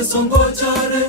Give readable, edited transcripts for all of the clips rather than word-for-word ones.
yesongo chare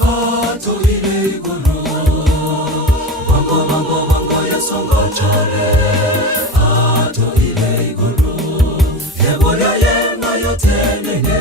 hato ile igoro bongo yesongo chare hato ile igoro ebora yema yote nene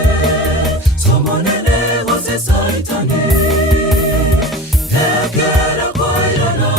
somo nene hose saitani egera koirana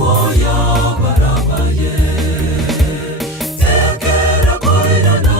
woya barabaye egera koirana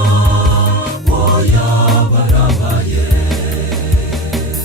woya barabaye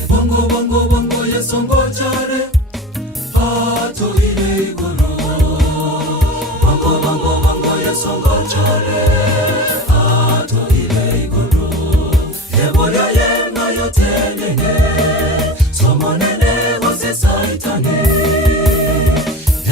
bongo yesongo chare hato ile igoro bongo yesongo chare hato ile igoro ebora yema yote nene somo nene hose saitani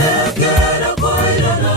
egera koirana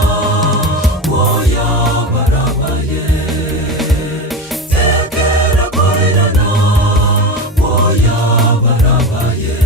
woya barabaye egera koirana woya barabaye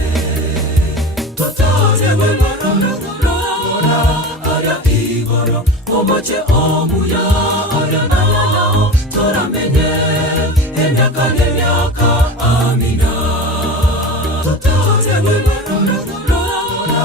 totale wemarana ara igoro omoche omuya ara nao toramenye emyaka amina totale wemarana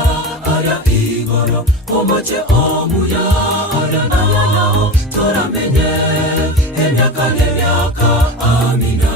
ara igoro omoche omuya ara nao toramenye emyaka amina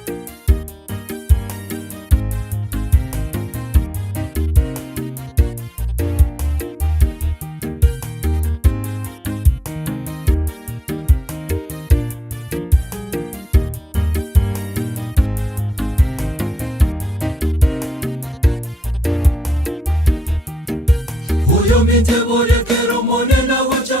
Oyo minte bore kero mone na wacha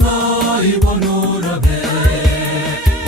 mai bonorabe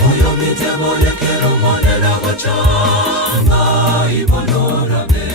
Oyo minte bore kero mone na wacha mai bonorabe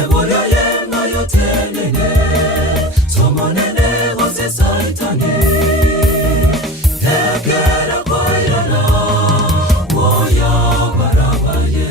Ebora yema yote nene somo nene hose saitani egera koirana woya barabaye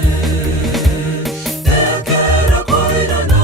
egera koirana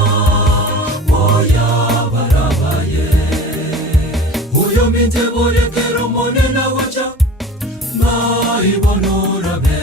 woya barabaye Oyo minte bore kero mone na wacha mai bonorabe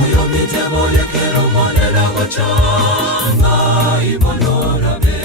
Oyo minte bore kero mone na wacha mai bonorabe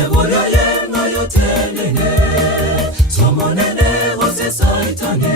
Ebora yema yote nene somo nene hose saitani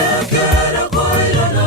egera koirana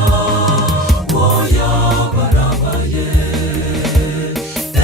woya barabaye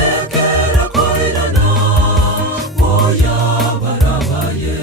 egera koirana woya barabaye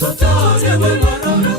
totale wemarana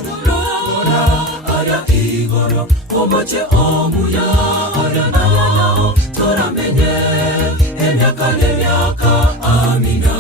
ara igoro omoche omuya ara nao toramenye emyaka amina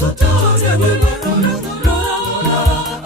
totale wemarana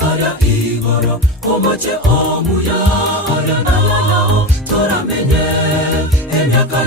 ara igoro omoche omuya ara nao toramenye emyaka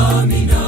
amina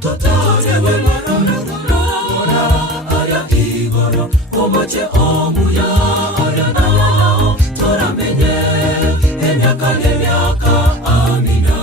totale wemarana ara igoro omoche omuya ara nao toramenye emyaka amina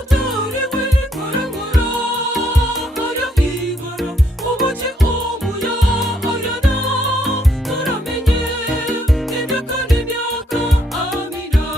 totale wemarana ara igoro omoche omuya ara nao toramenye emyaka amina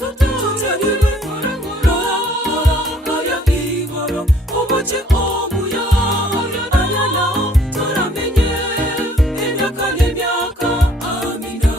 totale wemarana ara igoro omoche omuya ara nao toramenye emyaka amina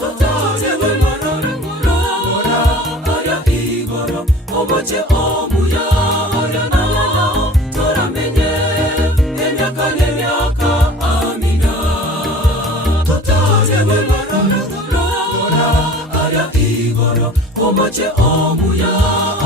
totale wemarana ara igoro omoche omuya ara nao toramenye emyaka amina totale wemarana ara igoro omoche omuya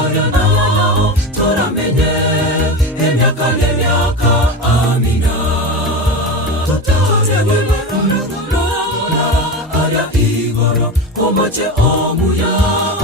ara nao toramenye emyaka amina totale wemarana ara igoro omoche omuya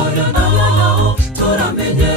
ara nao toramenye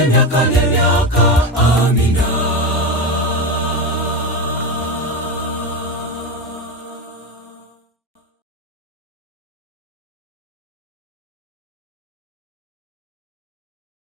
emyaka amina